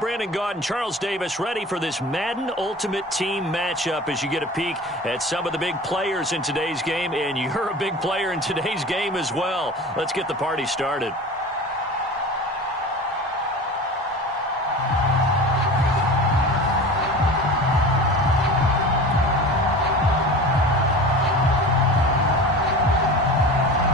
Brandon Gaudin and Charles Davis ready for this Madden Ultimate Team matchup as you get a peek at some of the big players in today's game, and you're a big player in today's game as well. Let's get the party started.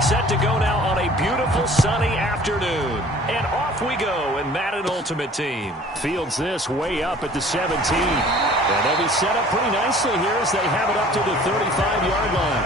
Set to go now on a beautiful sunny afternoon. And off we go in Madden Ultimate Team. Fields this way up at the 17. And they'll be set up pretty nicely here as they have it up to the 35-yard line.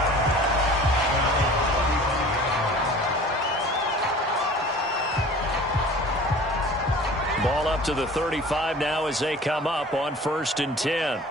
Ball up to the 35 now as they come up on 1st and 10.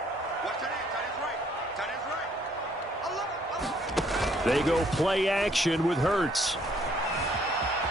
They go play action with Hurts.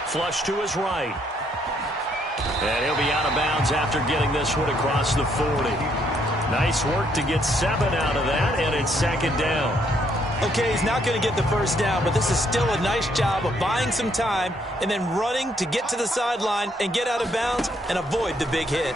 Flush to his right. And he'll be out of bounds after getting this one across the 40. Nice work to get 7 out of that, and it's 2nd down. Okay, he's not going to get the 1st down, but this is still a nice job of buying some time and then running to get to the sideline and get out of bounds and avoid the big hit.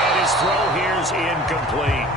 And his throw here is incomplete.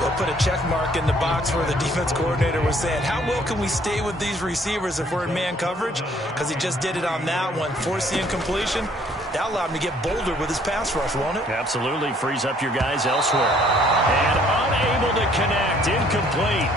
We'll put a check mark in the box where the defense coordinator was saying, how well can we stay with these receivers if we're in man coverage? Because he just did it on that one, forced the incompletion. That allowed him to get bolder with his pass rush, won't it? Absolutely. Frees up your guys elsewhere. And unable to connect. Incomplete.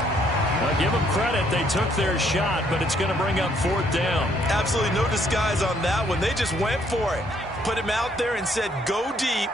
Now, give them credit. They took their shot, but it's going to bring up 4th down. Absolutely no disguise on that one. They just went for it. Put him out there and said, go deep.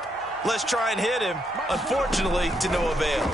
Let's try and hit him. Unfortunately, to no avail.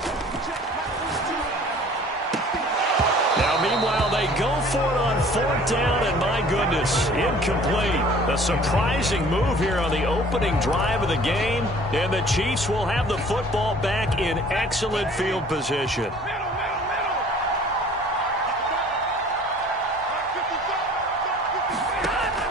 Now, meanwhile, they go for it on 4th down, and my goodness, incomplete. A surprising move here on the opening drive of the game, and the Chiefs will have the football back in excellent field position.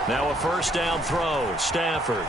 Now a 1st down throw. Stafford.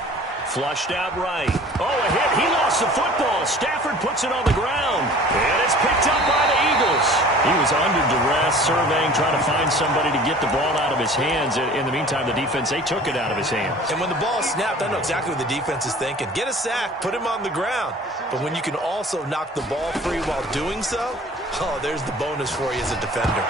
Flushed out right. Oh, a hit. He lost the football. Stafford puts it on the ground. And it's picked up by the Eagles. He was under duress, surveying, trying to find somebody to get the ball out of his hands. In the meantime, the defense, they took it out of his hands. And when the ball snapped, I know exactly what the defense is thinking. Get a sack, put him on the ground. But when you can also knock the ball free while doing so, oh, there's the bonus for you as a defender.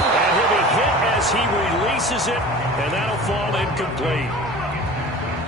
And he'll be hit as he releases it, and that'll fall incomplete.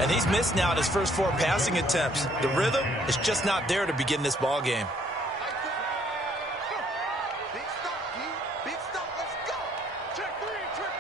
And he's missed now in his first 4 passing attempts. The rhythm is just not there to begin this ball game. Big stop, let's go. Check 3, check.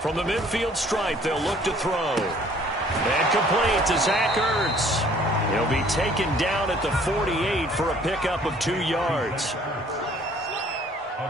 From the midfield stripe, they'll look to throw. And complete to Zach Ertz. He'll be taken down at the 48 for a pickup of 2 yards. A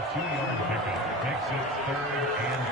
2-yard pickup makes it 3rd and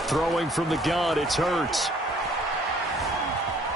8. Throwing from the gun, it's Hurts.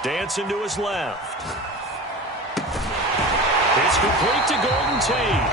Dancing to his left. It's complete to Golden Tate.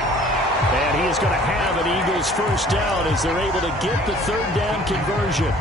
And he is going to have an Eagles 1st down as they're able to get the 3rd down conversion.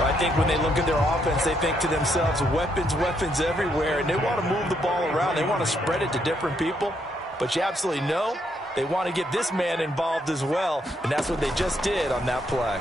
I think when they look at their offense, they think to themselves, weapons everywhere, and they want to move the ball around. They want to spread it to different people. But you absolutely know they want to get this man involved as well, and that's what they just did on that play.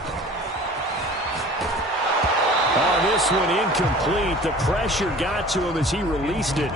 This one incomplete. The pressure got to him as he released it.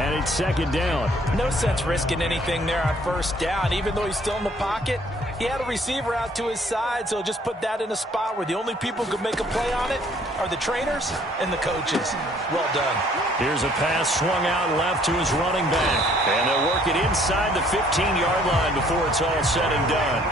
And it's 2nd down. No sense risking anything there on 1st down. Even though he's still in the pocket, he had a receiver out to his side, so just put that in a spot where the only people who could make a play on it are the trainers and the coaches. Well done. Here's a pass swung out left to his running back. And they'll work it inside the 15-yard line before it's all said and done.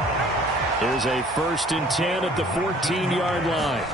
Here's a 1st and 10 at the 14-yard line.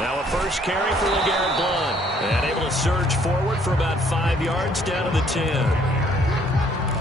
Now a first carry for LeGarrette Blount. And able to surge forward for about 5 yards down to the 10.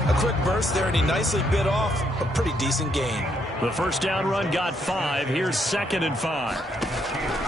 A quick burst there, and he nicely bit off a pretty decent gain. The 1st down run got 5. Here's 2nd and 5.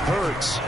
Hurts.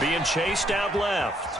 Being chased out left.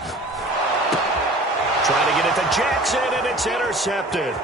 Trying to get it to Jackson, and it's intercepted.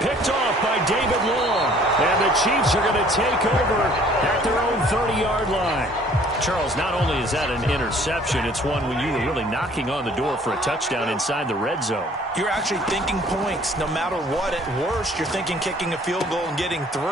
Picked off by David Long. And the Chiefs are going to take over at their own 30-yard line. Charles, not only is that an interception, it's one when you were really knocking on the door for a touchdown inside the red zone. You're actually thinking points. No matter what, at worst, you're thinking kicking a field goal and getting 3.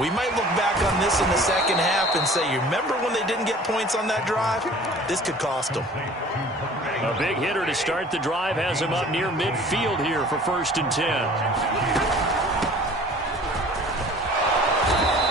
We might look back on this in the second half and say, you remember when they didn't get points on that drive? This could cost them. A big hitter to start the drive has him up near midfield here for 1st and 10.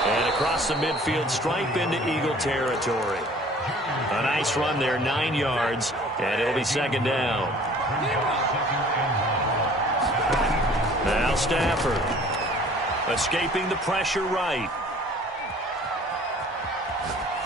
And across the midfield stripe into Eagle territory. A nice run there, 9 yards, and it'll be 2nd down. Now Stafford. Escaping the pressure right.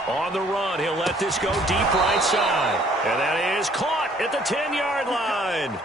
On the run, he'll let this go deep right side. And that is caught at the 10-yard line.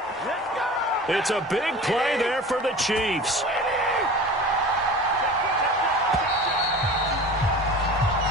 It's a big play there for the Chiefs.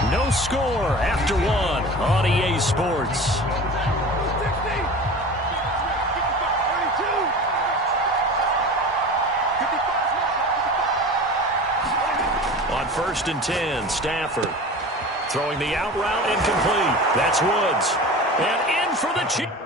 No score after 1 on EA Sports. On 1st and 10, Stafford. Throwing the out route incomplete. That's Woods. And in for the Chiefs.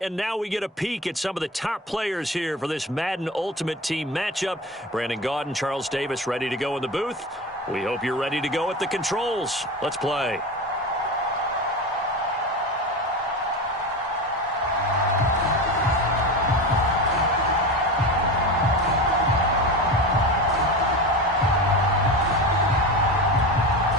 And now we get a peek at some of the top players here for this Madden Ultimate Team matchup. Brandon Gaudin, Charles Davis ready to go in the booth. We hope you're ready to go at the controls. Let's play.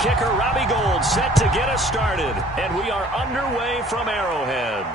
Kicker Robbie Gould set to get us started, and we are underway from Arrowhead.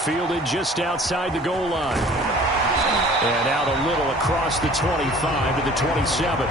Fielded just outside the goal line. And out a little across the 25 to the 27.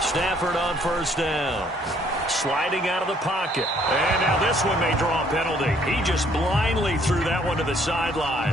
Stafford on 1st down. Sliding out of the pocket. And now this one may draw a penalty. He just blindly threw that one to the sideline.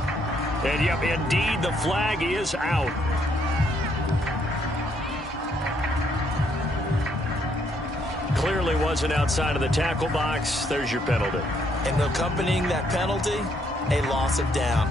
And, yep, indeed, the flag is out. Clearly wasn't outside of the tackle box. There's your penalty. And accompanying that penalty, a loss of down.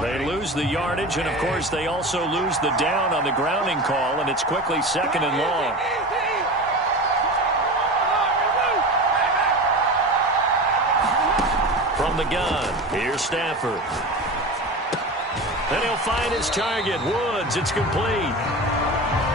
They lose the yardage, and, of course, they also lose the down on the grounding call, and it's quickly 2nd and long. From the gun, here's Stafford. Then he'll find his target, Woods. It's complete.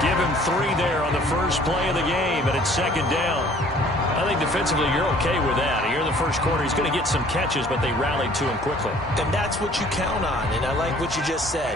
Give him 3 there on the first play of the game, and it's 2nd down. I think defensively you're okay with that. Here in the first quarter, he's going to get some catches, but they rallied to him quickly. And that's what you count on, and I like what you just said.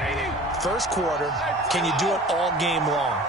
First quarter, can you do it all game long?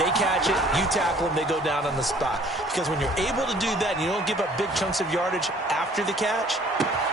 They catch it, you tackle them, they go down on the spot. Because when you're able to do that and you don't give up big chunks of yardage after the catch,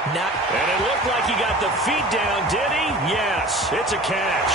And it looked like he got the feet down, did he? Yes, it's a catch.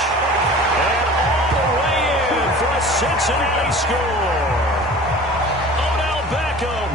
And all the way in for a Cincinnati score. Odell Beckham,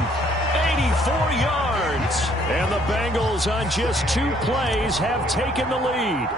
84 yards. And the Bengals on just 2 plays have taken the lead.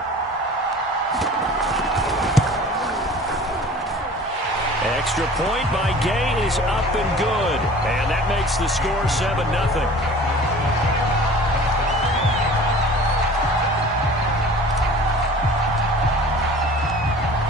Extra point by Gay is up and good. And that makes the score 7-0.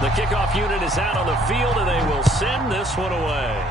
The kickoff unit is out on the field, and they will send this one away.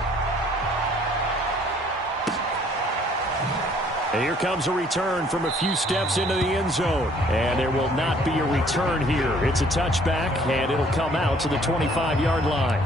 And here comes a return from a few steps into the end zone. And there will not be a return here. It's a touchback, and it'll come out to the 25-yard line.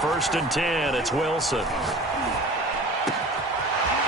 First and 10, it's Wilson.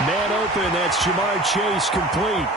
Man open, that's Jamar Chase complete.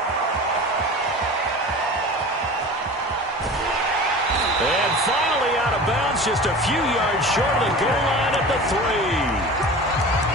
And finally out of bounds, just a few yards short of the goal line at the 3.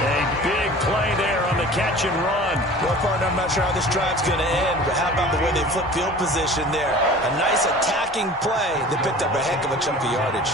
A big play there on the catch and run. Well, partner, I'm not sure how this drive's going to end, but how about the way they flip field position there? A nice attacking play that picked up a heck of a chunk of yardage.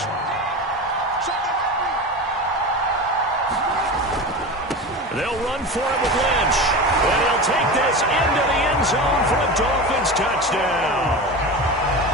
They'll run for it with Lynch. And he'll take this into the end zone for a Dolphins touchdown.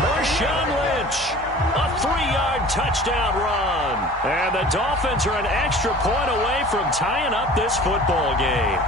Marshawn Lynch, a 3-yard touchdown run. And the Dolphins are an extra point away from tying up this football game.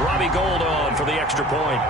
Robbie Gould on for the extra point.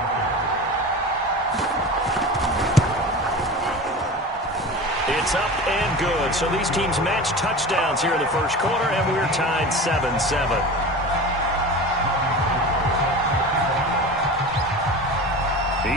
It's up and good. So these teams match touchdowns here in the first quarter, and we're tied 7-7.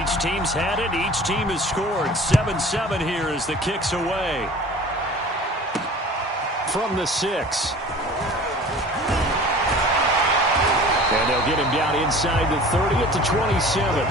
Each team's had it. Each team has scored. 7-7 here as the kick's away. From the 6. And they'll get him down inside the 30 at the 27.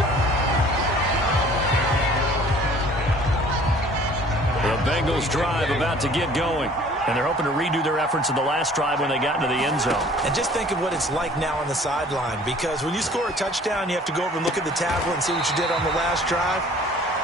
The Bengals drive about to get going. And they're hoping to redo their efforts in the last drive when they got into the end zone. And just think of what it's like now on the sideline. Because when you score a touchdown, you have to go over and look at the tablet and see what you did on the last drive.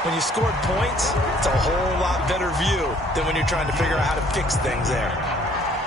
When you scored points, it's a whole lot better view than when you're trying to figure out how to fix things there.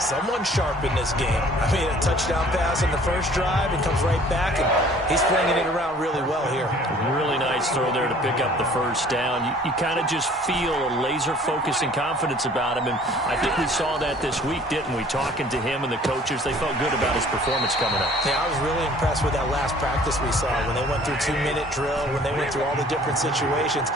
Someone sharp in this game. I mean, a touchdown pass in the first drive and comes right back, and he's flinging it around really well here. Really nice throw there to pick up the first down. You kind of just feel a laser focus and confidence about him, and I think we saw that this week, didn't we? Talking to him and the coaches, they felt good about his performance coming up. Yeah, I was really impressed with that last practice we saw when they went through 2-minute drill, when they went through all the different situations.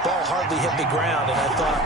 Ball hardly hit the ground, and I thought,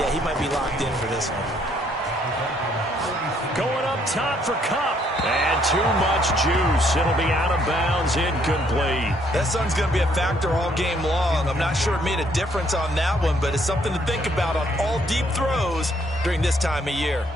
yeah, he might be locked in for this one. Going up top for Kupp. And too much juice. It'll be out of bounds, incomplete. That sun's going to be a factor all game long. I'm not sure it made a difference on that one, but it's something to think about on all deep throws during this time of year.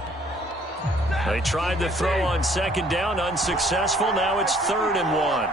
They tried the throw on second down, unsuccessful. Now it's 3rd and 1.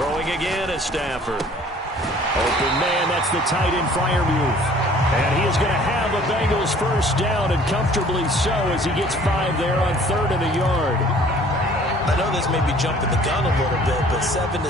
Throwing again is Stafford. Open man, that's the tight end Freiermuth. And he is going to have a Bengals first down, and comfortably so, as he gets 5 there on 3rd and a yard. I know this may be jumping the gun a little bit, but 7-7,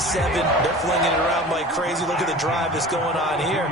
they're flinging it around like crazy. Look at the drive that's going on here.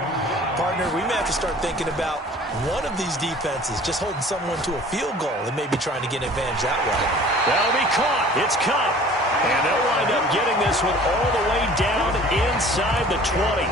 Partner, we may have to start thinking about one of these defenses just holding someone to a field goal and maybe trying to get an advantage that way. That'll be caught. It's Kupp. And they'll wind up getting this one all the way down inside the 20.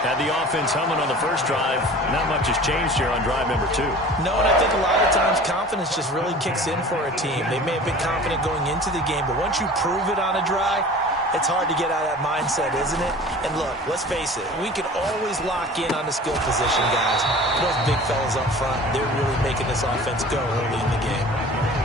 Had the offense humming on the first drive. Not much has changed here on drive number 2. No, and I think a lot of times confidence just really kicks in for a team. They may have been confident going into the game, but once you prove it on a drive, it's hard to get out of that mindset, isn't it? And look, let's face it, we can always lock in on the skill position, guys. Those big fellas up front, they're really making this offense go early in the game.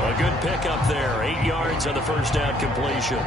A good pickup there. 8 yards on the first down completion.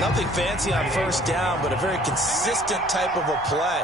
Nothing fancy on first down, but a very consistent type of a play.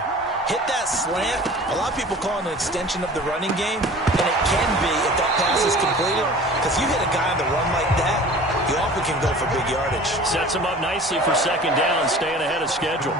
Hit that slant. A lot of people call it an extension of the running game, and it can be if that pass is completed, because you hit a guy on the run like that, you often can go for big yardage. Sets him up nicely for second down, staying ahead of schedule.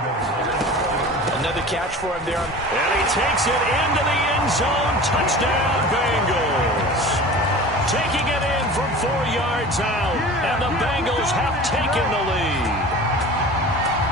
Another catch for him there. And he takes it into the end zone. Touchdown, Bengals. Taking it in from 4 yards out, and the Bengals have taken the lead.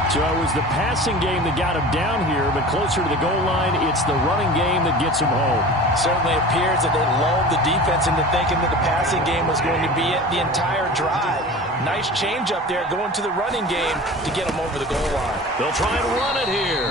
So it was the passing game that got him down here, but closer to the goal line, it's the running game that gets him home. Certainly appears that they lulled the defense into thinking that the passing game was going to be it the entire drive. Nice change up there going to the running game to get him over the goal line. They'll try and run it here.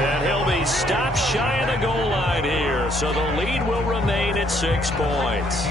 And he'll be stopped shy of the goal line here. So the lead will remain at 6 points.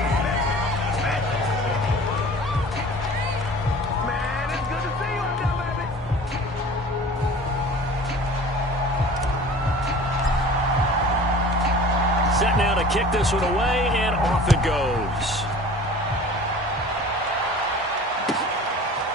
Set now to kick this one away, and off it goes.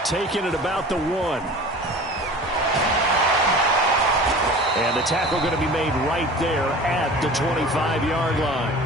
Taking it about the 1. And the tackle going to be made right there at the 25-yard line.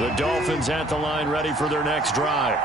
The Dolphins at the line ready for their next drive.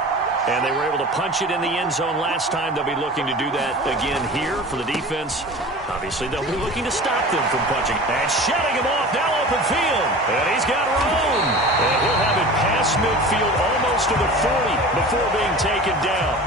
And they were able to punch it in the end zone last time. They'll be looking to do that again here for the defense. Obviously, they'll be looking to stop them from punching. And shutting him off, now open field. And he's got room. And he'll have it past midfield almost to the 40 before being taken down.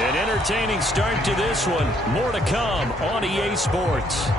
An entertaining start to this one. More to come on EA Sports.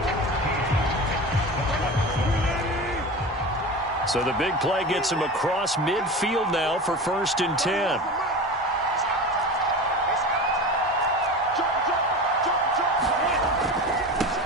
So the big play gets him across midfield now for 1st and 10.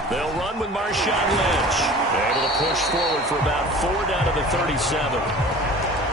They'll run with Marshawn Lynch. Able to push forward for about 4 down to the 37.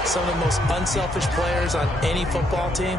Some of the most unselfish players on any football team,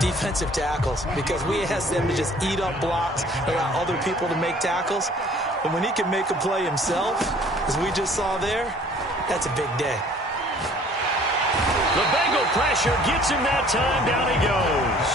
defensive tackles, because we ask them to just eat up blocks, allow other people to make tackles. But when he can make a play himself, as we just saw there, that's a big day. The Bengal pressure gets him that time. Down he goes.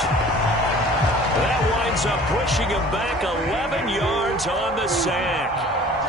That winds up pushing him back 11 yards on the sack.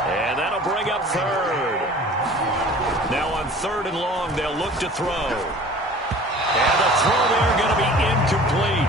And that'll bring up 3rd. Now on 3rd and long, they'll look to throw. And the throw there going to be incomplete.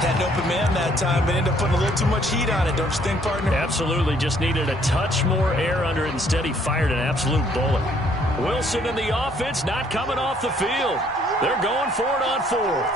Had an open man that time, but ended up putting a little too much heat on it, don't you think, partner? Absolutely. Just needed a touch more air under it. Instead, he fired an absolute bullet. Wilson and the offense not coming off the field. They're going for it on 4th.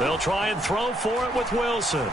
They'll try and throw for it with Wilson.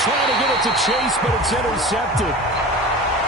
Trying to get it to Chase, but it's intercepted.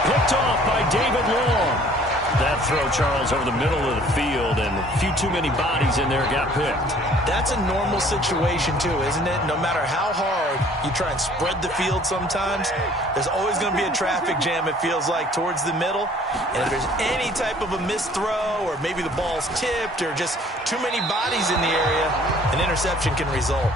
Picked off by David Long. That throw, Charles, over the middle of the field, and a few too many bodies in there got picked. That's a normal situation, too, isn't it? No matter how hard you try and spread the field sometimes, there's always going to be a traffic jam, it feels like, towards the middle. And if there's any type of a missed throw, or maybe the ball's tipped, or just too many bodies in the area, an interception can result.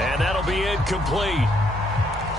And that'll be incomplete.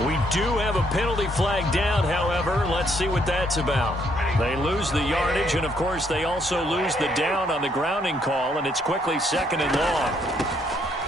We do have a penalty flag down, however. Let's see what that's about. They lose the yardage, and, of course, they also lose the down on the grounding call, and it's quickly 2nd and long.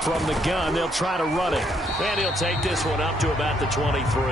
From the gun, they'll try to run it. And he'll take this one up to about the 23.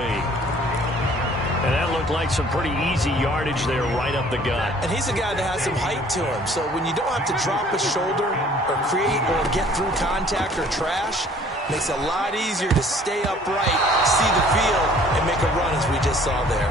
And that looked like some pretty easy yardage there right up the gut. And he's a guy that has some height to him, so when you don't have to drop a shoulder or create or get through contact or trash, makes it a lot easier to stay upright, see the field, and make a run as we just saw there.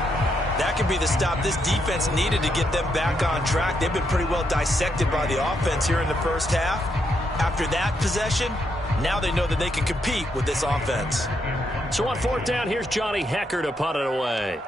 That could be the stop this defense needed to get them back on track. They've been pretty well dissected by the offense here in the first half. After that possession, now they know that they can compete with this offense. So on 4th down, here's Johnny Hekker to punt it away.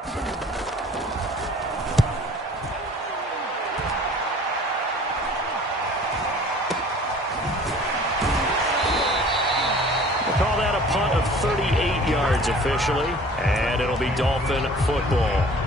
Call that a punt of 38 yards officially, and it'll be Dolphin football.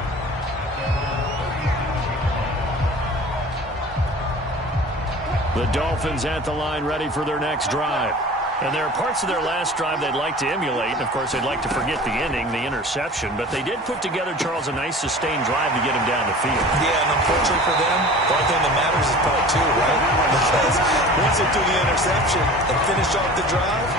The Dolphins at the line ready for their next drive. And there are parts of their last drive they'd like to emulate. And, of course, they'd like to forget the ending, the interception. But they did put together, Charles, a nice sustained drive to get him down the field. Yeah, and unfortunately for them, the only thing that matters is part two, right? Because once they do the interception and finish off the drive,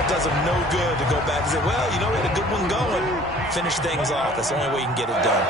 that does them no good to go back and say, well, you know, we had a good one going. Finish things off. That's the only way you can get it done.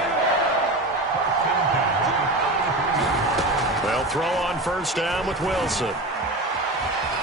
They'll throw on first down with Wilson.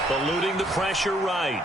Eluding the pressure right.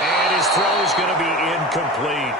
And his throw is going to be incomplete.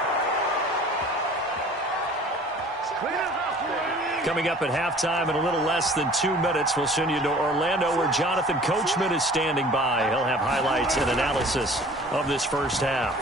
Coming up at halftime in a little less than 2 minutes, we'll send you to Orlando where Jonathan Coachman is standing by. He'll have highlights and analysis of this first half.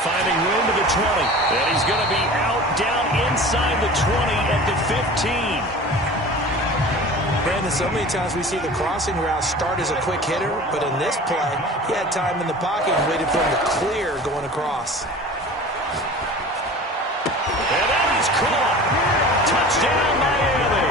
Finding room to the 20. And he's going to be out down inside the 20 at the 15. Brandon, so many times we see the crossing route start as a quick hitter, but in this play, he had time in the pocket and waited for him to clear going across. And that is caught. Touchdown, Miami.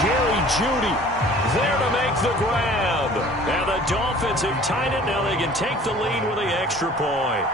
Jerry Jeudy there to make the grab. And the Dolphins have tied it. Now they can take the lead with the extra point.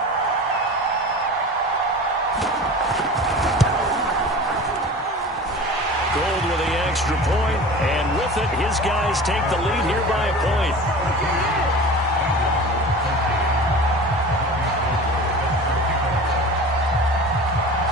Gold with the extra point, and with it, his guys take the lead here by a point.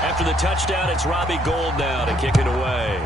After the touchdown, it's Robbie Gould now to kick it away.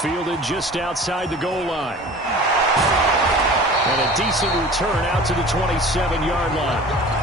Fielded just outside the goal line. And a decent return out to the 27-yard line.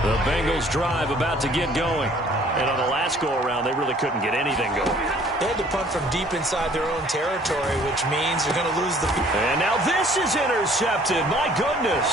The Bengals drive about to get going. And on the last go-around, they really couldn't get anything going. They had to punt from deep inside their own territory, which means they're going to lose the... And now this is intercepted. My goodness.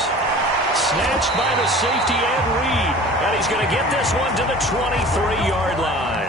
Snatched by the safety Ed Reed. And he's going to get this one to the 23-yard line.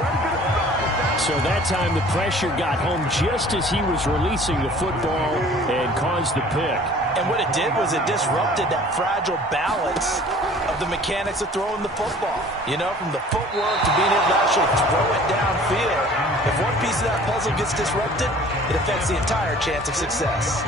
So that time the pressure got home just as he was releasing the football and caused the pick. And what it did was it disrupted that fragile balance of the mechanics of throwing the football. You know, from the footwork to being able to actually throw it downfield. If one piece of that puzzle gets disrupted, it affects the entire chance of success.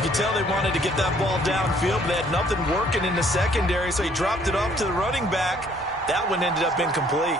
You can tell they wanted to get that ball downfield, but they had nothing working in the secondary, so he dropped it off to the running back. That one ended up incomplete.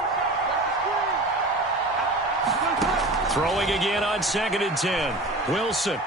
Throwing again on 2nd and 10. Wilson.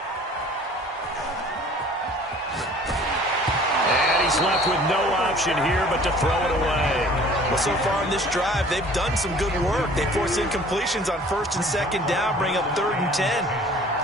And he's left with no option here but to throw it away. Well, so far in this drive, they've done some good work. They force incompletions on 1st and 2nd down, bring up 3rd and 10.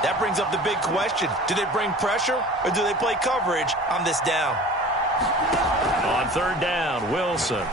That brings up the big question. Do they bring pressure or do they play coverage on this down? On 3rd down, Wilson.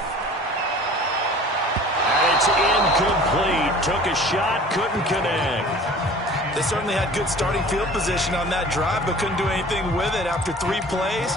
It's incomplete. Took a shot, couldn't connect. They certainly had good starting field position on that drive, but couldn't do anything with it after 3 plays.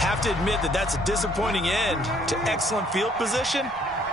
Have to admit that that's a disappointing end to excellent field position.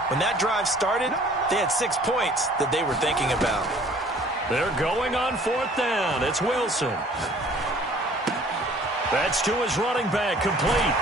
When that drive started, they had 6 points that they were thinking about. They're going on 4th down. It's Wilson. That's to his running back, complete.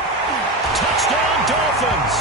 Touchdown, Dolphins.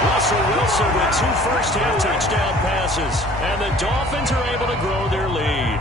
Russell Wilson with 2 first-half touchdown passes. And the Dolphins are able to grow their lead.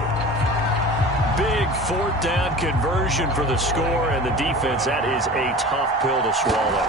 Big 4th down conversion for the score, and the defense, that is a tough pill to swallow.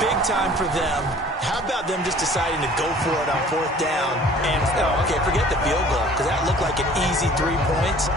Big time for them. How about them just deciding to go for it on 4th down? And, okay, forget the field goal, because that looked like an easy 3 points.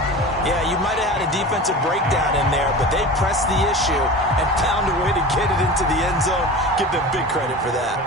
Yeah, you might have had a defensive breakdown in there, but they pressed the issue and found a way to get it into the end zone. Give them big credit for that.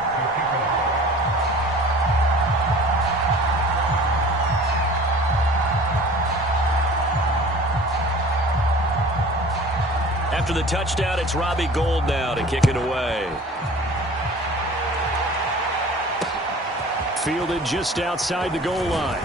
After the touchdown, it's Robbie Gould now to kick it away. Fielded just outside the goal line.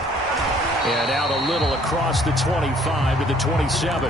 And out a little across the 25 to the 27.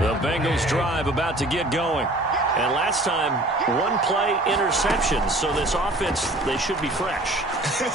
The Bengals drive about to get going. And last time, one play interceptions. So this offense, they should be fresh.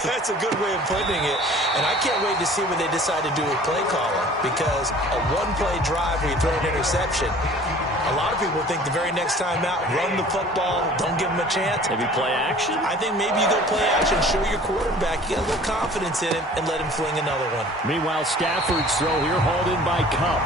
That's a good way of putting it. And I can't wait to see what they decide to do with play calling, because a one-play drive where you throw an interception, a lot of people think the very next time out, run the football, don't give them a chance. Maybe play action? I think maybe you go play action, show your quarterback, you get a little confidence in him, and let him fling another one. Meanwhile, Stafford's throw here hauled in by Kupp.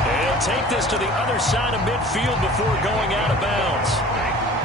And take this to the other side of midfield before going out of bounds.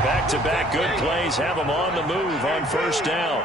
Back-to-back good plays have them on the move on first down.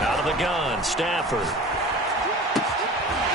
Out of the gun, Stafford.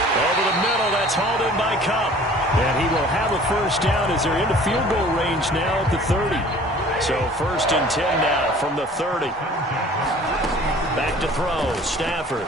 Over the middle, that's hauled in by Kupp. And he will have a first down as they're into field goal range now at the 30. So 1st and 10 now from the 30. Back to throw, Stafford.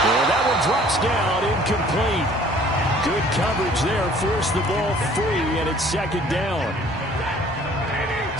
And that one drops down, incomplete. Good coverage there, forced the ball free, and it's 2nd down.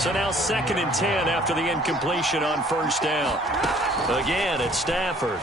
So now 2nd and 10 after the incompletion on first down. Again, it's Stafford.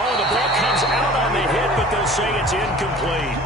Oh, the ball comes out on the hit, but they'll say it's incomplete.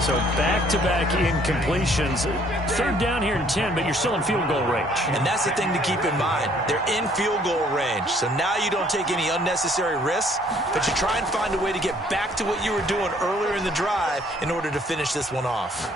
So back-to-back incompletions. 3rd down here in 10, but you're still in field goal range. And that's the thing to keep in mind. They're in field goal range. So now you don't take any unnecessary risks, but you try and find a way to get back to what you were doing earlier in the drive in order to finish this one off.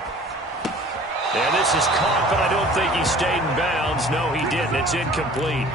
And this is caught, but I don't think he stayed in bounds. No, he didn't. It's incomplete.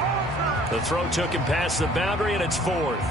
The throw took him past the boundary, and it's 4th.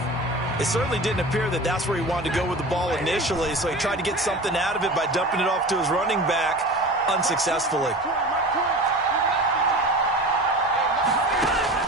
It certainly didn't appear that that's where he wanted to go with the ball initially, so he tried to get something out of it by dumping it off to his running back unsuccessfully.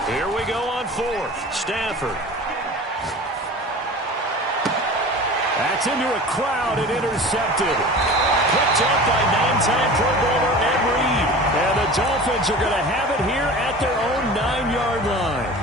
Here we go on 4th. Stafford. That's into a crowd and intercepted. Picked up by 9-time Pro Bowler Ed Reed. And the Dolphins are going to have it here at their own 9-yard line.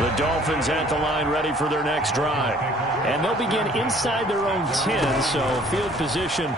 The Dolphins at the line ready for their next drive. And they'll begin inside their own 10, so field position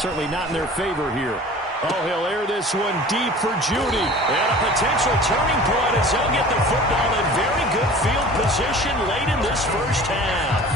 certainly not in their favor here. Oh, he'll air this one deep for Judy. And a potential turning point as he'll get the football in very good field position late in this first half.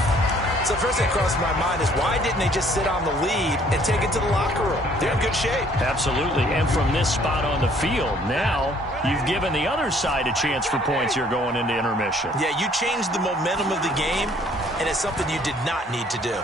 So first thing that crossed my mind is why didn't they just sit on the lead and take it to the locker room? They're in good shape. Absolutely, and from this spot on the field, now you've given the other side a chance for points here going into intermission. Yeah, you changed the momentum of the game, and it's something you did not need to do.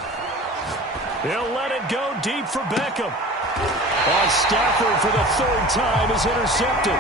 He'll let it go deep for Beckham. Stafford for the 3rd time is intercepted.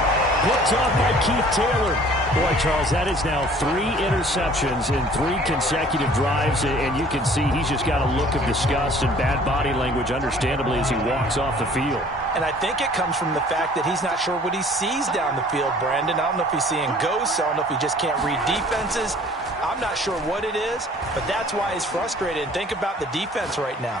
Picked off by Keith Taylor. Boy, Charles, that is now 3 interceptions in 3 consecutive drives, and you can see he's just got a look of disgust and bad body language, understandably, as he walks off the field. And I think it comes from the fact that he's not sure what he sees down the field, Brandon. I don't know if he's seeing ghosts. I don't know if he just can't read defenses. I'm not sure what it is, but that's why he's frustrated. And think about the defense right now.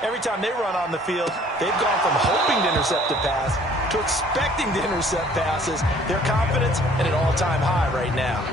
Every time they run on the field, they've gone from hoping to intercept a pass to expecting to intercept passes. Their confidence at an all-time high right now.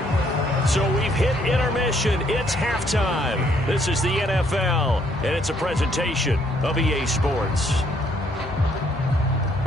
So we've hit intermission. It's halftime. This is the NFL, and it's a presentation of EA Sports.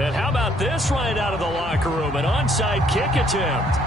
And how about this right out of the locker room? An onside kick attempt.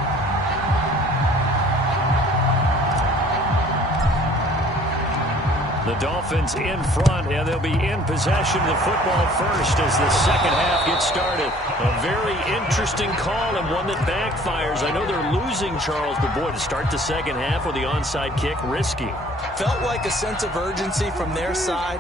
The Dolphins in front, and they'll be in possession of the football first as the second half gets started. A very interesting call and one that backfires. I know they're losing, Charles, but boy, to start the second half with the onside kick, risky. Felt like a sense of urgency from their side,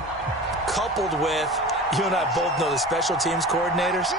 coupled with, you and I both know the special teams coordinators.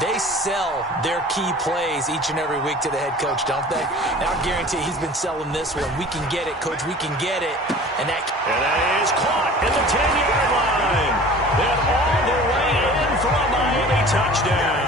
They sell their key plays each and every week to the head coach, don't they? And I guarantee he's been selling this one. We can get it, coach. We can get it. And that is caught at the 10-yard line. And all the way in for a Miami touchdown.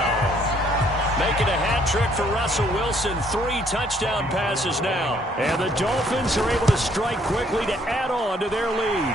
Making a hat trick for Russell Wilson. 3 touchdown passes now. And the Dolphins are able to strike quickly to add on to their lead.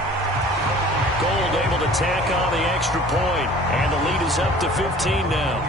Gold able to tack on the extra point, and the lead is up to 15 now.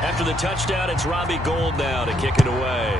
After the touchdown, it's Robbie Gould now to kick it away.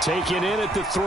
Taken in at the 3.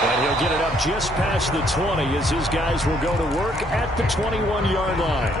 And he'll get it up just past the 20 as his guys will go to work at the 21-yard line.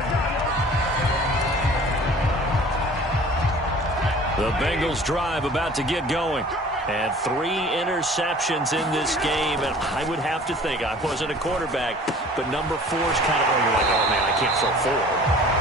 The Bengals drive about to get going. And 3 interceptions in this game. And I would have to think, I wasn't a quarterback, but number 4 is kind of where you're like, oh, man, I can't throw 4.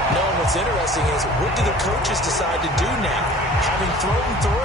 No, what's interesting is what do the coaches decide to do now? Having thrown 3,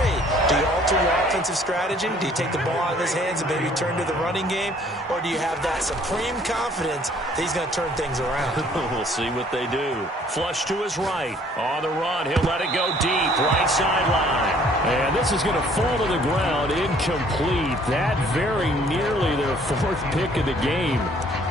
do you alter your offensive strategy? Do you take the ball out of his hands and maybe turn to the running game? Or do you have that supreme confidence that he's going to turn things around? We'll see what they do. Flush to his right. On the run, he'll let it go deep. Right sideline. And this is going to fall to the ground. Incomplete. That very nearly their 4th pick of the game.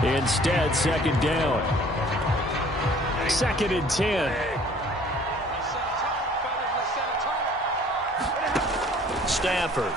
Instead, second down. 2nd and 10. Stafford.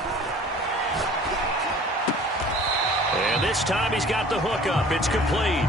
And this time he's got the hook up. It's complete.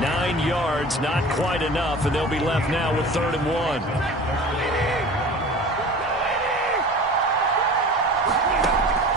9 yards, not quite enough, and they'll be left now with 3rd and 1.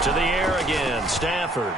To the air again, Stafford.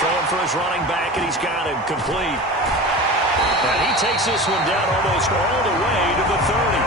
Throwing for his running back, and he's got him complete. And he takes this one down almost all the way to the 30.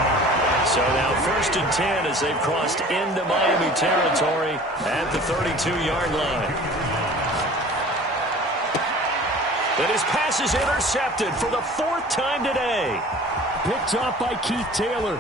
So now 1st and 10 as they've crossed into Miami territory at the 32-yard line. And his pass is intercepted for the 4th time today. Picked off by Keith Taylor.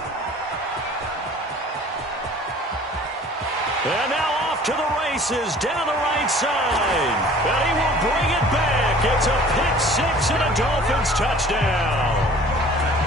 And now off to the races down the right side. And he will bring it back. It's a pick-6 and a Dolphins touchdown.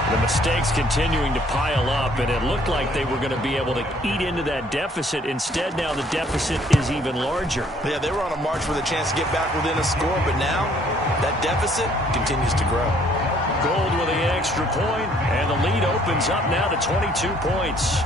The mistakes continuing to pile up, and it looked like they were going to be able to eat into that deficit. Instead, now the deficit is even larger. Yeah, they were on a march with a chance to get back within a score, but now that deficit continues to grow. Gold with the extra point, and the lead opens up now to 22 points.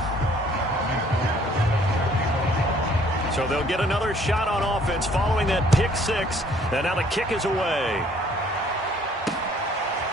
So they'll get another shot on offense following that pick-6, and now the kick is away.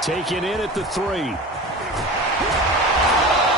Taken in at the 3.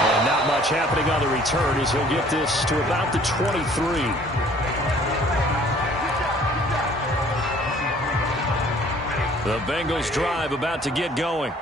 And not much happening on the return as he'll get this to about the 23. The Bengals drive about to get going.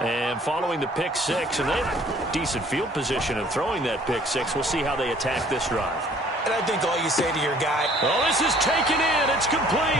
And following the pick-6, and they have decent field position of throwing that pick-6. We'll see how they attack this drive. And I think all you say to your guy, oh, this is taken in. It's complete.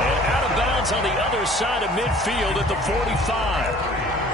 And out of bounds on the other side of midfield at the 45.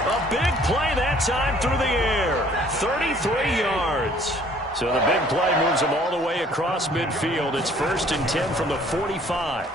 A big play that time through the air. 33 yards. So the big play moves them all the way across midfield. It's 1st and 10 from the 45.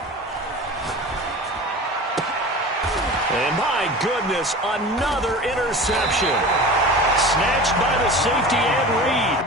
And my goodness, another interception. Snatched by the safety Ed Reed.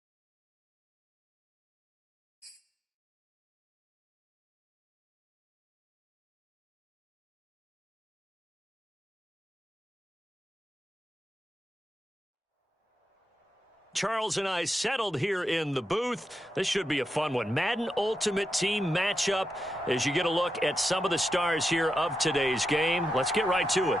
Charles and I settled here in the booth. This should be a fun one. Madden Ultimate Team matchup as you get a look at some of the stars here of today's game. Let's get right to it.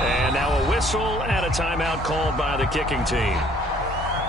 And now a whistle and a timeout called by the kicking team.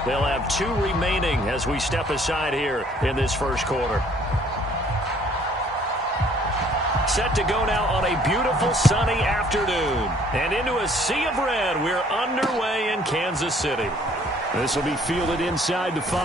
They'll have 2 remaining as we step aside here in this first quarter. Set to go now on a beautiful sunny afternoon. And into a sea of red, we're underway in Kansas City. This will be fielded inside the 5.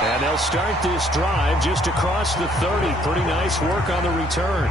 And they'll start this drive just across the 30. Pretty nice work on the return.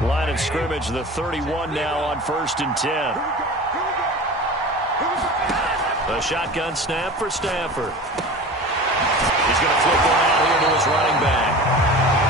Line of scrimmage, the 31 now on 1st and 10. A shotgun snap for Stafford. He's going to flip one out here to his running back.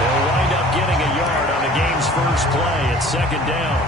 They'll wind up getting a yard on the game's first play at 2nd down.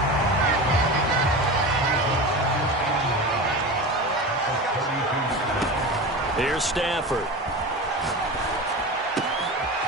Here's Stafford.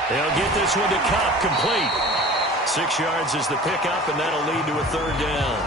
They'll get this one to Kupp, complete. 6 yards is the pickup, and that'll lead to a 3rd down.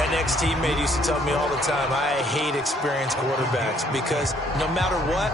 An ex-teammate used to tell me all the time, I hate experienced quarterbacks because no matter what,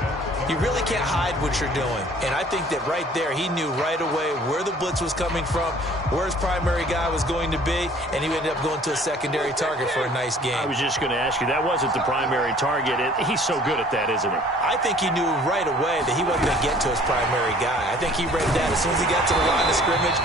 you really can't hide what you're doing. And I think that right there, he knew right away where the blitz was coming from, where his primary guy was going to be, and he ended up going to a secondary target for a nice game. I was just going to ask you, that wasn't the primary target. He's so good at that, isn't he? I think he knew right away that he wasn't going to get to his primary guy. I think he read that as soon as he got to the line of scrimmage,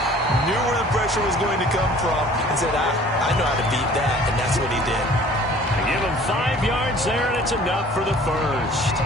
knew where the pressure was going to come from, and said, I know how to beat that, and that's what he did. They give him 5 yards there, and it's enough for the first.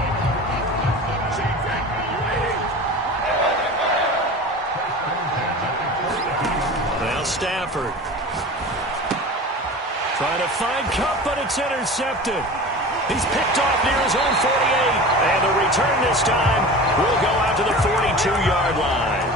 Now Stafford. Trying to find Kupp, but it's intercepted. He's picked off near his own 48. And the return this time will go out to the 42-yard line.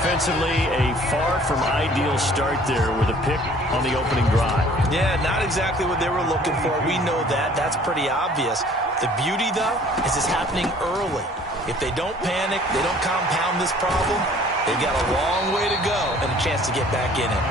Offensively, a far from ideal start there with a pick on the opening drive. Yeah, not exactly what they were looking for. We know that. That's pretty obvious. The beauty, though, is it's happening early. If they don't panic, they don't compound this problem, they've got a long way to go and a chance to get back in it.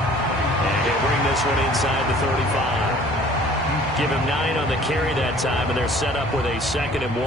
And he'll bring this one inside the 35. Give him 9 on the carry that time, and they're set up with a 2nd and 1.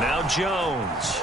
Now Jones.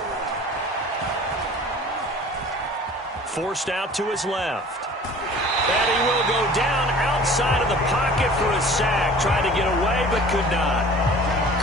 Forced out to his left. And he will go down outside of the pocket for a sack. Tried to get away, but could not.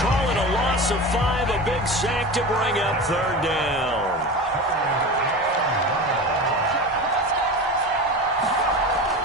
Call it a loss of 5, a big sack to bring up 3rd down.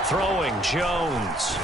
Throwing, Jones.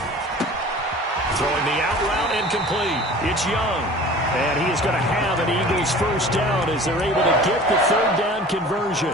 Throwing the out route, incomplete. It's Young. And he is going to have an Eagles first down as they're able to get the 3rd down conversion.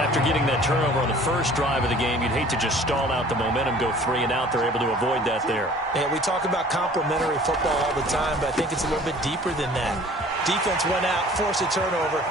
After getting that turnover on the first drive of the game, you'd hate to just stall out the momentum, go 3 and out. They're able to avoid that there. Yeah, we talk about complementary football all the time, but I think it's a little bit deeper than that. Defense went out, forced a turnover,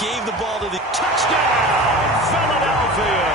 gave the ball to the touchdown, Philadelphia.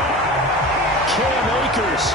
Cam Akers,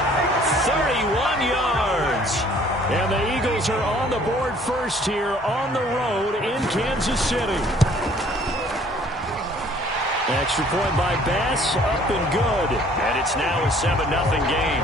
31 yards. And the Eagles are on the board first here on the road in Kansas City. Extra point by Bass, up and good. And it's now a 7-0 game.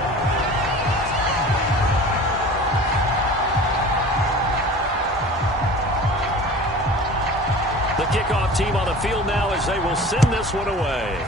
The kickoff team on the field now as they will send this one away.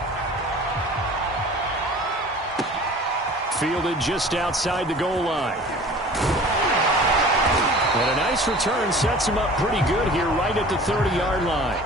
Fielded just outside the goal line. And a nice return sets him up pretty good here right at the 30-yard line.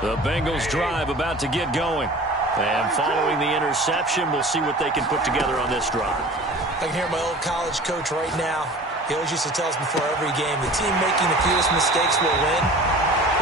The Bengals drive about to get going. And following the interception, we'll see what they can put together on this drive. I can hear my old college coach right now. He always used to tell us before every game, the team making the fewest mistakes will win.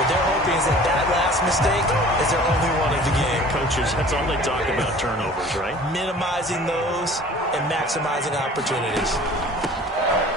What they're hoping is that last mistake is their only one of the game. Coaches, that's all they talk about, turnovers, right? Minimizing those and maximizing opportunities.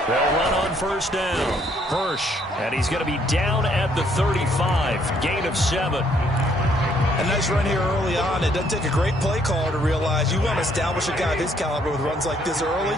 They'll run on first down. Hirsch, and he's going to be down at the 35. Gain of 7. A nice run here early on. It doesn't take a great play caller to realize you want to establish a guy of his caliber with runs like this early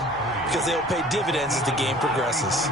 because they'll pay dividends as the game progresses.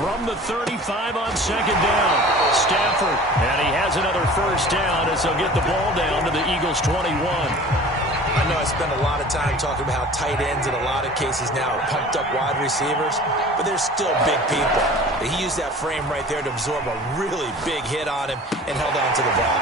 from the 35 on second down. Stafford, and he has another first down as they'll get the ball down to the Eagles' 21. I know I spend a lot of time talking about how tight ends in a lot of cases now are pumped up wide receivers, but they're still big people. He used that frame right there to absorb a really big hit on him and held on to the ball.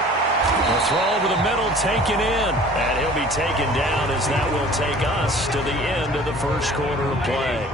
The throw over the middle taken in, and he'll be taken down as that will take us to the end of the first quarter of play.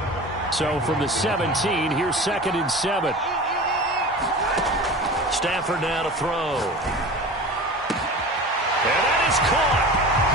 So from the 17, here's 2nd and 7. Stafford now to throw. And that is caught.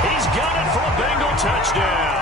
He's got it for a Bengal touchdown.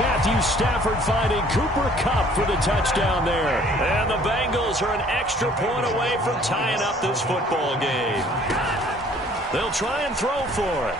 Matthew Stafford finding Cooper Kupp for the touchdown there. And the Bengals are an extra point away from tying up this football game. They'll try and throw for it.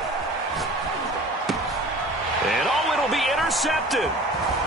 And oh, it'll be intercepted.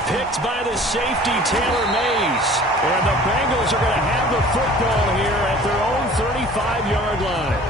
Picked by the safety, Taylor Mays. And the Bengals are going to have the football here at their own 35-yard line.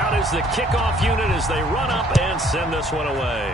Out is the kickoff unit as they run up and send this one away.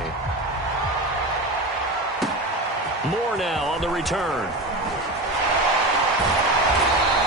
Moore now on the return.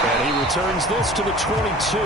And he returns this to the 22.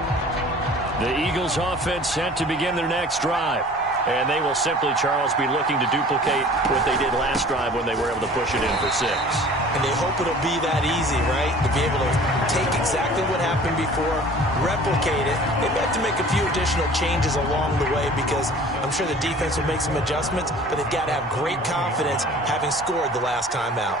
The Eagles offense set to begin their next drive. And they will simply, Charles, be looking to duplicate what they did last drive when they were able to push it in for 6. And they hope it'll be that easy, right? To be able to take exactly what happened before, replicate it. They may have to make a few additional changes along the way because I'm sure the defense will make some adjustments, but they've got to have great confidence having scored the last time out.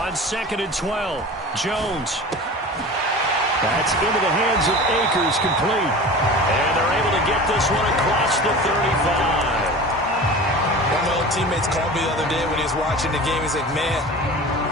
On 2nd and 12, Jones. That's into the hands of Akers, complete. And they're able to get this one across the 35. One of my old teammates called me the other day when he was watching the game. He's like, man,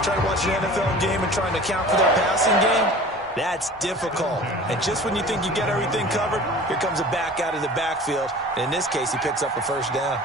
trying to watch an NFL game and trying to account for their passing game, that's difficult. And just when you think you get everything covered, here comes a back out of the backfield. And in this case, he picks up a first down.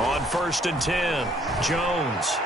On 1st and 10, Jones.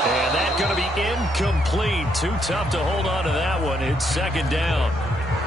And that's going to be incomplete. Too tough to hold on to that one. It's 2nd down.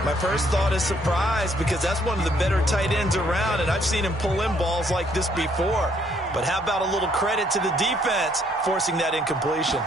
My first thought is surprise because that's one of the better tight ends around, and I've seen him pull in balls like this before. But how about a little credit to the defense forcing that incompletion?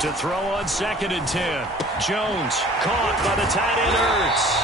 To throw on 2nd and 10. Jones caught by the tight end Ertz.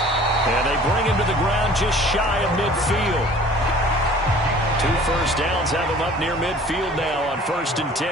And they bring him to the ground just shy of midfield. 2 first downs have him up near midfield now on 1st and 10.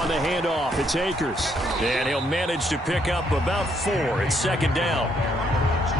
On the handoff, it's Akers. And he'll manage to pick up about 4. It's 2nd down.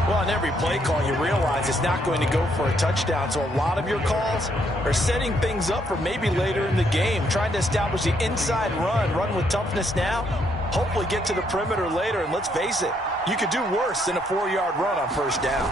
Well, on every play call, you realize it's not going to go for a touchdown. So a lot of your calls are setting things up for maybe later in the game, trying to establish the inside run with toughness now, hopefully get to the perimeter later. And let's face it, you could do worse than a 4-yard run on 1st down.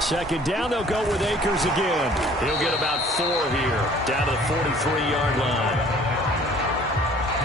2nd down, they'll go with Akers again. He'll get about 4 here, down to the 43-yard line.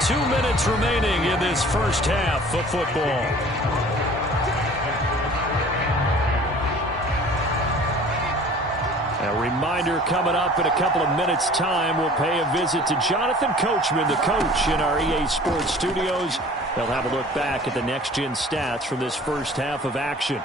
2 minutes remaining in this first half of football. A reminder coming up in a couple of minutes' time, we'll pay a visit to Jonathan Coachman, the coach in our EA Sports studios. They'll have a look back at the next-gen stats from this first half of action. And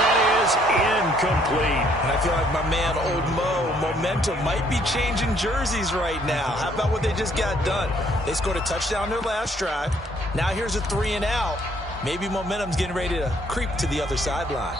that is incomplete. And I feel like my man, Old Mo, momentum might be changing jerseys right now. How about what they just got done? They scored a touchdown their last drive. Now here's a 3 and out. Maybe momentum's getting ready to creep to the other sideline.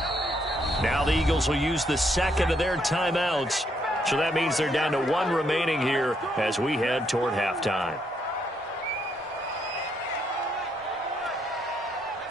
Now the Eagles will use the 2nd of their timeouts. So that means they're down to 1 remaining here as we head toward halftime.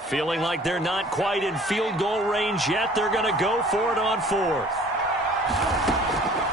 Feeling like they're not quite in field goal range yet. They're going to go for it on 4th.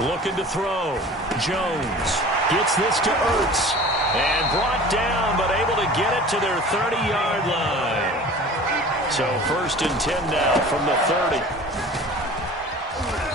Looking to throw. Jones gets this to Ertz. And brought down, but able to get it to their 30-yard line. So 1st and 10 now from the 30.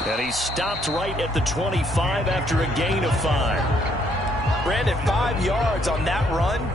And he stopped right at the 25 after a gain of 5. Brandon, 5 yards on that run.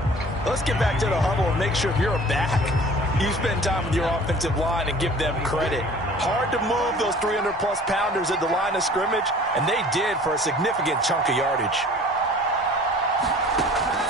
Let's get back to the huddle and make sure if you're a back, you spend time with your offensive line and give them credit. Hard to move those 300-plus pounders at the line of scrimmage, and they did for a significant chunk of yardage.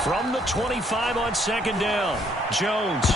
From the 25 on second down, Jones.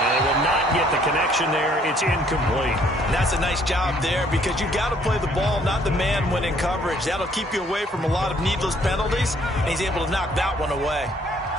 And they will not get the connection there. It's incomplete. And that's a nice job there because you got to play the ball, not the man when in coverage. That'll keep you away from a lot of needless penalties, and he's able to knock that one away.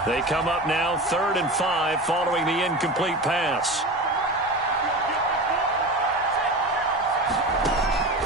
They come up now 3rd and 5 following the incomplete pass.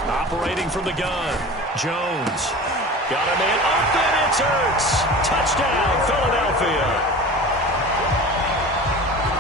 Operating from the gun, Jones. Got a man open, it's Ertz. Touchdown, Philadelphia.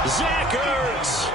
Zach Ertz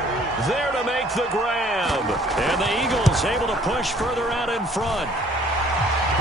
there to make the grab. And the Eagles able to push further out in front.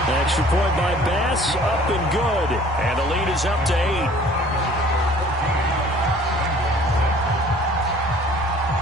Extra point by Bass, up and good. And the lead is up to 8.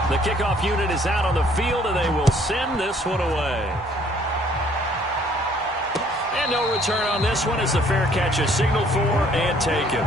The kickoff unit is out on the field, and they will send this one away. And no return on this one as the fair catch is signaled for and taken.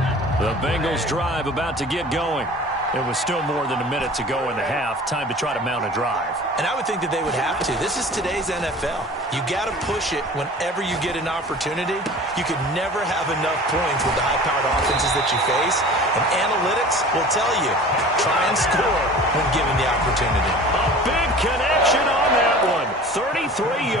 The Bengals drive about to get going. It was still more than a minute to go in the half. Time to try to mount a drive. And I would think that they would have to. This is today's NFL. You got to push it whenever you get an opportunity. You could never have enough points with the high-powered offenses that you face. And analytics will tell you, try and score when given the opportunity. A big connection on that one. 33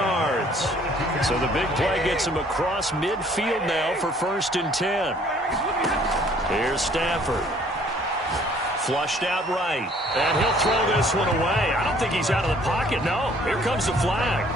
yards. So the big play gets him across midfield now for 1st and 10. Here's Stafford. Flushed out right. And he'll throw this one away. I don't think he's out of the pocket. No, here comes the flag.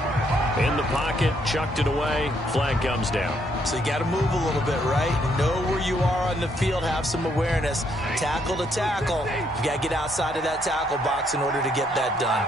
In the pocket, chucked it away. Flag comes down. So you got to move a little bit, right? Know where you are on the field. Have some awareness. Tackle to tackle. You got to get outside of that tackle box in order to get that done.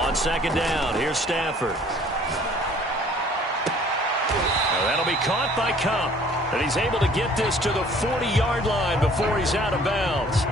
On second down, here's Stafford. That'll be caught by Kupp. And he's able to get this to the 40-yard line before he's out of bounds.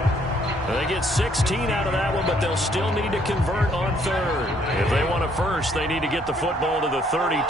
They get 16 out of that one, but they'll still need to convert on 3rd. If they want a first, they need to get the football to the 32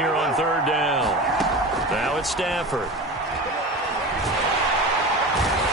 here on 3rd down. Now it's Stafford.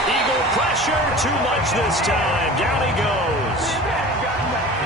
Eagle pressure, too much this time. Down he goes.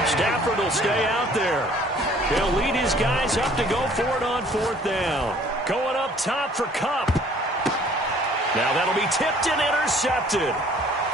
Stafford will stay out there. He'll lead his guys up to go for it on 4th down. Going up top for Kupp. Now that'll be tipped and intercepted.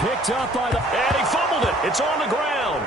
Picked up by the... And he fumbled it. It's on the ground.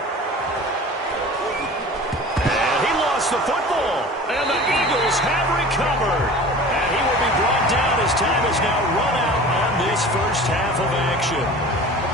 And he lost the football. And the Eagles have recovered. And he will be brought down as time has now run out on this first half of action.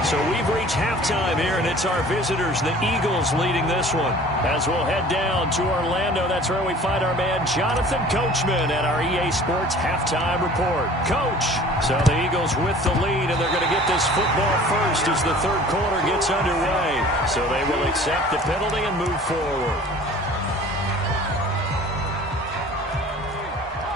So we've reached halftime here, and it's our visitors, the Eagles, leading this one. As we'll head down to Orlando, that's where we find our man Jonathan Coachman at our EA Sports Halftime Report. Coach, so the Eagles with the lead, and they're going to get this football first as the 3rd quarter gets underway. So they will accept the penalty and move forward.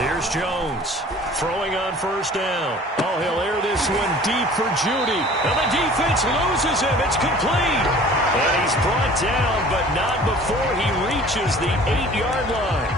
Here's Jones, throwing on 1st down. Oh, he'll air this one deep for Judy. And the defense loses him. It's complete. And he's brought down, but not before he reaches the 8-yard line.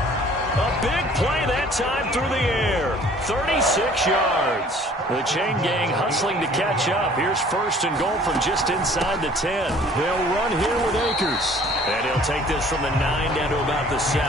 A big play that time through the air. 36 yards. The chain gang hustling to catch up. Here's 1st and goal from just inside the 10. They'll run here with Akers. And he'll take this from the 9 down to about the 7.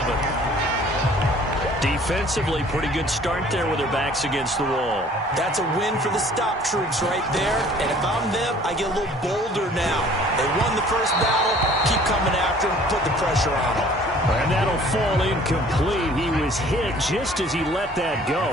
Defensively, pretty good start there with their backs against the wall. That's a win for the stop troops right there. And if I'm them, I get a little bolder now. They won the first battle. Keep coming after them. Put the pressure on them. And that'll fall incomplete. He was hit just as he let that go.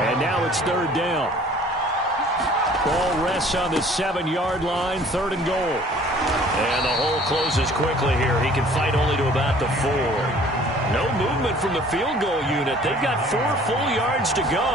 And now it's 3rd down. Ball rests on the 7-yard line. 3rd and goal. And the hole closes quickly here. He can fight only to about the 4. No movement from the field goal unit. They've got 4 full yards to go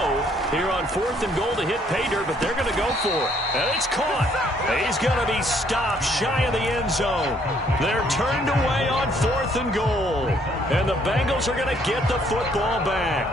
here on 4th and goal to hit pay dirt, but they're going to go for it. And it's caught. He's going to be stopped shy of the end zone. They're turned away on on 4th and goal. And the Bengals are going to get the football back.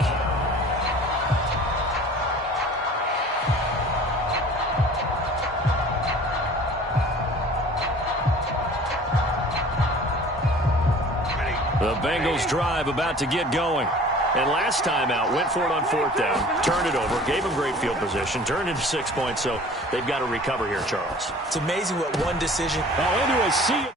The Bengals drive about to get going. And last time out, went for it on 4th down, turned it over, gave them great field position, turned into 6 points, so they've got to recover here, Charles. It's amazing what one decision. Into a sea.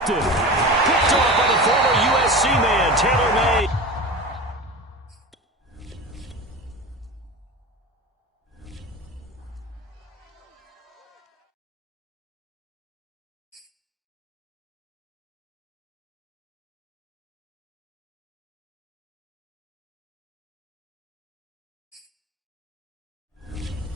Picked off by the former USC man, Taylor May.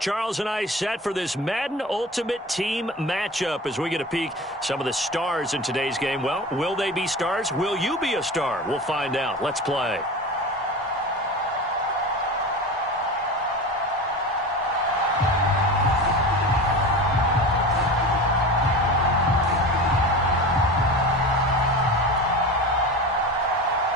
Charles and I set for this Madden Ultimate Team matchup as we get a peek some of the stars in today's game. Well, will they be stars? Will you be a star? We'll find out. Let's play.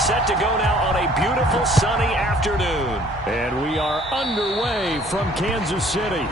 Set to go now on a beautiful sunny afternoon. And we are underway from Kansas City.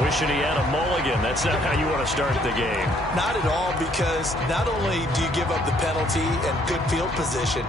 Wishing he had a mulligan. That's not how you want to start the game. Not at all, because not only do you give up the penalty and good field position,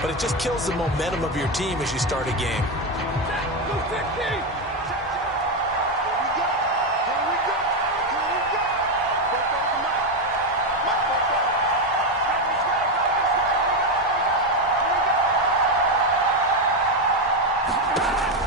but it just kills the momentum of your team as you start a game.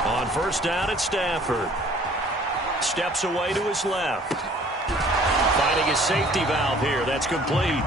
On 1st down at Stafford. Steps away to his left. Finding his safety valve here. That's complete.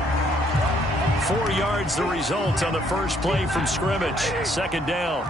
4 yards the result on the first play from scrimmage. 2nd down.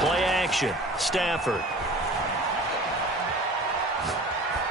Play action. Stafford.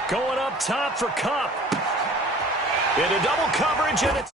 Going up top for Kupp. Into double coverage, and it's